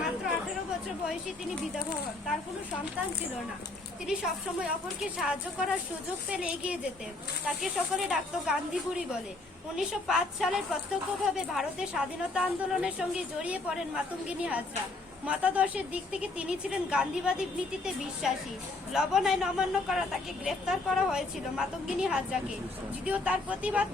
মাত্র 18 বছর বয়সী তিনি বিধবা হন। তার কোনো সন্তান ছিল না। তিনি সবসময় অপরকে সাহায্য করার সুযোগ পেলে এগিয়ে যেতেন। তাকে সকলে ডাকত গান্ধী বুড়ি বলে। 1905 সালে প্রত্যক্ষভাবে ভারতের স্বাধীনতা আন্দোলনের সঙ্গে জড়িয়ে পড়েন মাতঙ্গিনী হাজরা। মতাদর্শের দিক থেকে তিনি ছিলেন গান্ধীবাদী নীতিতে বিশ্বাসী। লবণ আইন অমান্য করা তাকে গ্রেফতার করা হয়েছিল মাতঙ্গিনী হাজরাকে। যদিও তার প্রতিবাদ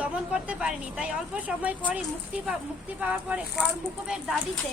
দমন করতে পারেনি, তাই অল্প সময় পরে মুক্তি পাওয়ার পরে কর মুকুবের দাবিতে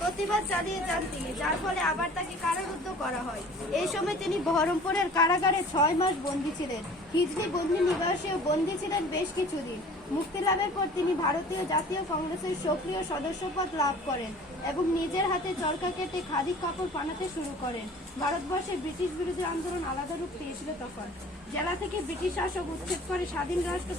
প্রতিবাদ চালিয়ে যান তিনি, যার ফলে আবার তাকে কারারুদ্ধ করা হয়। এই সময় তিনি বহরমপুরের কারাগারে 6 মাস বন্দী ছিলেন। হিজলি বন্দি নিবাসেও বন্দী ছিলেন বেশ কিছুদিন। মুক্তি লাভের পর তিনি ভারতীয় জাতীয় কংগ্রেসের সক্রিয় সদস্যপদ লাভ করেন এবং নিজের হাতে চরকা কেটে খাদি কাপড় বানাতে শুরু করেন। ভারতবর্ষে ব্রিটিশ বিরোধী আন্দোলন আলাদা রূপ পেয়েছিল তখন। জেলা থেকে ব্রিটিশ শাসক উচ্ছেদ করে স্বাধীন রাষ্ট্র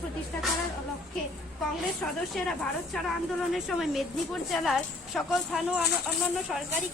প্রতিষ্ঠা করার লক্ষ্যে কংগ্রেস সদস্যরা ভারত ছাড়ো আন্দোলনের সময় মেদিনীপুর জেলার সকল থানা ও অন্যান্য সরকারি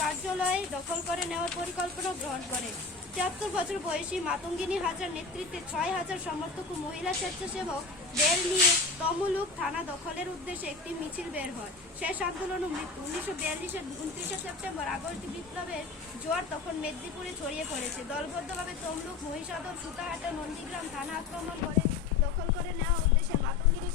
কার্যালয়ে দখল করে নেওয়ার পরিকল্পনা গ্রহণ করে। ৭৩ বছর বয়সী মাতঙ্গিনী হাজরার নেতৃত্বে ৬,০০০ সমর্থক ও মহিলা স্বেচ্ছাসেবক দল নিয়ে তমলুক থানা দখলের উদ্দেশ্যে একটি মিছিল বের হয়। শেষ আন্দোলন 1942-এর 29 সেপ্টেম্বর আগস্ট বিপ্লবের জোয়ার তখন মেদিনীপুরে ছড়িয়ে পড়েছে। দলবদ্ধভাবে তমলুক, মহিষাদল, সুতাহাটা, নন্দীগ্রাম থানা আক্রমণ করে দখল করে নেওয়ার উদ্দেশ্যে মাতঙ্গিনী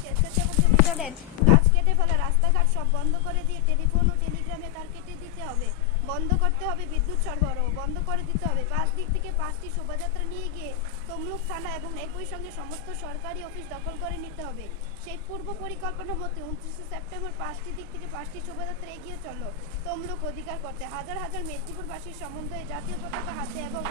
স্বেচ্ছাসেবকদের বলেন, গাছ কেটে ফেলা, রাস্তাঘাট সব বন্ধ করে দিয়ে টেলিফোন ও টেলিগ্রামে তার কেটে দিতে হবে, বন্ধ করতে হবে বিদ্যুৎ সরবরাহ, বন্ধ করে দিতে হবে। 5 দিক থেকে 5টি শোভাযাত্রা নিয়ে গিয়ে তমলুক থানা এবং একই সঙ্গে সমস্ত সরকারি অফিস দখল করে নিতে হবে। সেই পূর্ব পরিকল্পনা মতে 29 সেপ্টেম্বর 5টি দিক থেকে 5টি শোভাযাত্রা এগিয়ে চলল তমলুক অধিকার করতে। হাজার হাজার মেদিনীপুরবাসীর সমন্বয়ে জাতীয় পতাকা হাতে এবং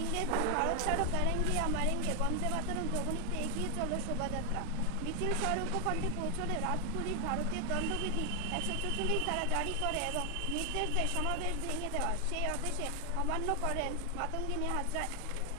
ইংরেজ ভারত ছাড়ো কারেঙ্গিয়া মারেঙ্গে বন্দে মাতরম ধ্বনিতে এগিয়ে চলল শোভাযাত্রা। মিছিল শহর উপখণ্ডে পৌঁছলে রাজ পুলিশ ভারতীয় দণ্ডবিধি 144 দ্বারা জারি করে এবং নির্দেশ দেয় সমাবেশ ভেঙে দেওয়ার। সেই আদেশে অমান্য করেন মাতঙ্গিনী হাজরা।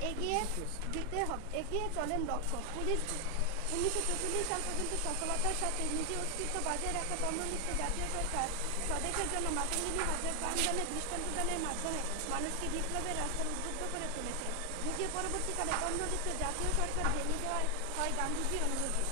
এগিয়ে চলেন রক্ষক পুলিশ। 1944 সাল পর্যন্ত সফলতার সাথে নিজের অস্তিত্ব বজায় রাখা কমিউনিস্ট জাতীয় সরকার স্বদেশের জন্য মাতঙ্গিনী হাজরার প্রাণদানের দৃষ্টান্তদানের মাধ্যমে মানুষকে বিপ্লবের রাস্তায় উদ্বুদ্ধ করে তুলেছে। যদিও পরবর্তীকালে কমিউনিস্ট জাতীয় সরকার ভেঙে দেওয়া হয় গান্ধীজির অনুরোধে।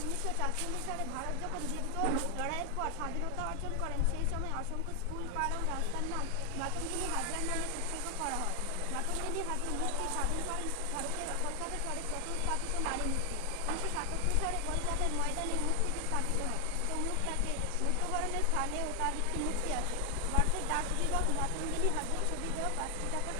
1947 সালে ভারত যখন দীর্ঘ লড়াইয়ের পর স্বাধীনতা অর্জন করেন, সেই সময় অসংখ্য স্কুল, পাড় ও রাস্তার নাম মাতঙ্গিনী হাজরার নামে উৎসর্গ করা হয়। মাতঙ্গিনী হাজরা মূর্তি স্বাধীন করেন ভারতের কলকাতা শহরে প্রথম স্থাপিত নারী মূর্তি। 1977 সালে কলকাতার ময়দানে মূর্তিটি স্থাপিত হয়। তমলুক তাকে মৃত্যুবরণের স্থানেও তার একটি মূর্তি আছে। ভারতের ডাক বিভাগ মাতঙ্গিনী হাজরার ছবি দেওয়া 5টি টাকা